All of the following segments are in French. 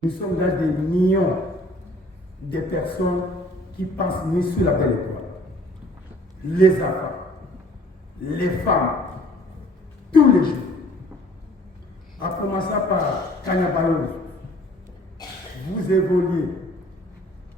Nous sommes là des millions de personnes qui pensent nuit sur la belle étoile. Les enfants, les femmes, tous les jours. En commençant par Kanyabayou, vous évoluez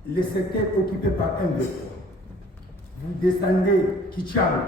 les secteurs occupés par un de vous descendez Kicham,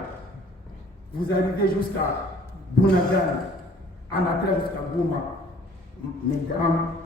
vous arrivez jusqu'à Bounagan, en attrape jusqu'à Goma. Mesdames,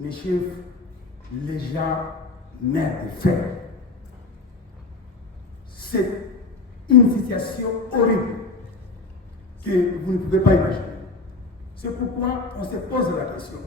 mes chefs, les gens, mères et frères. C'est une situation horrible que vous ne pouvez pas imaginer. C'est pourquoi on se pose la question.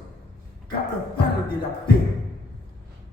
Quand on parle de la paix,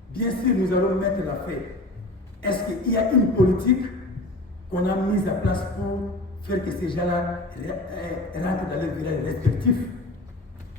bien sûr nous allons mettre la paix. Est-ce qu'il y a une politique qu'on a mise en place pour faire que ces gens-là rentrent dans leurs villages respectifs?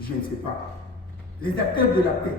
Je ne sais pas. Les acteurs de la paix,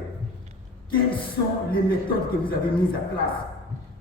quelles sont les méthodes que vous avez mises en place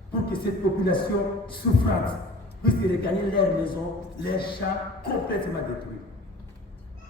pour que cette population souffrante puisse regagner leur maison, leurs champs complètement détruits?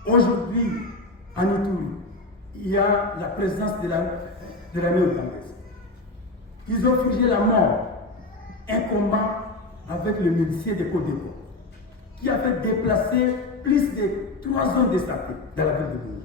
Aujourd'hui, en Ituri, il y a la présence de l'armée ougandaise. Ils ont figé la mort, un combat avec le milicier de Codeco, qui a fait déplacer plus de 3 zones de santé dans la ville de Bunia.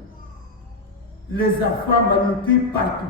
Les enfants malnutris partout.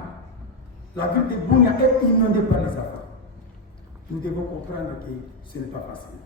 La ville de Bunia est inondée par les enfants. Nous devons comprendre que ce n'est pas facile.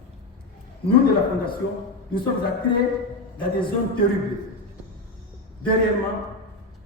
Nous, de la Fondation, nous sommes entrés dans des zones terribles. Derrière moi,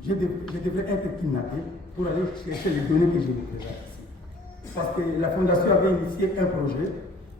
je devrais être kidnappé pour aller chercher les données que je vous présente ici. Parce que la Fondation avait initié un projet.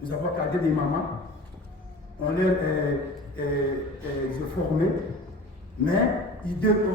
Nous avons cadré des mamans. On les a formés. Mais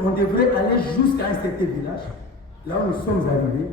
on devrait aller jusqu'à un certain village. Là où nous sommes arrivés,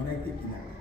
on a été kidnappés.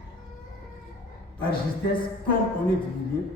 Par justesse, comme on est divisé,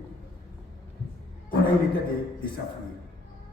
on a évité de s'enfuir.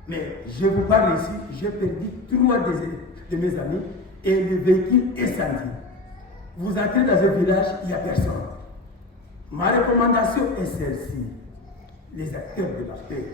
Mais je vous parle ici, j'ai perdu 3 de mes amis et le véhicule est incendié. Vous entrez dans un village, il n'y a personne. Ma recommandation est celle-ci. Les acteurs de la paix,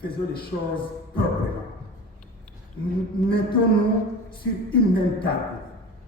faisons les choses proprement. Mettons-nous sur une même table.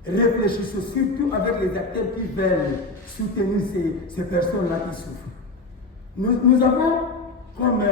Réfléchissons surtout avec les acteurs qui veulent soutenir ces personnes-là qui souffrent. Nous avons comme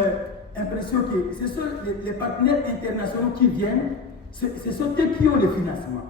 impression que ce sont les partenaires internationaux qui viennent, ce sont eux qui ont le financement.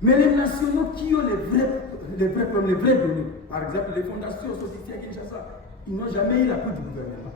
Mais les nationaux qui ont les vrais données, par exemple les fondations sociétés à Kinshasa, ils n'ont jamais eu l'appui du gouvernement.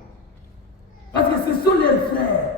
Parce que ce sont leurs frères.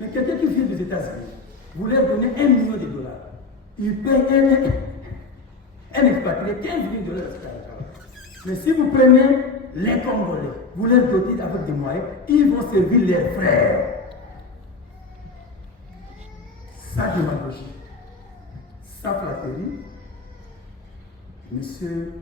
Mais quelqu'un qui vient des États-Unis, vous leur donnez $1 million. Il paye un expatrié $15 000. Mais si vous prenez les Congolais, vous leur dotez avec des moyens, ils vont servir leurs frères. Sa démagogie, sa flatterie, monsieur,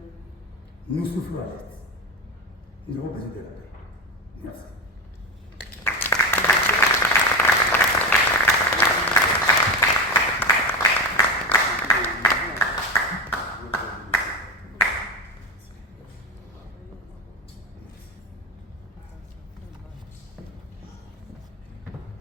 nous souffrons à l'aide. Nous avons besoin de la paix. Merci.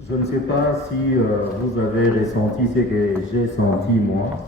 Je ne sais pas si vous avez ressenti ce que j'ai senti moi.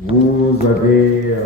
Vous avez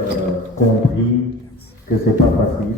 compris que ce n'est pas facile.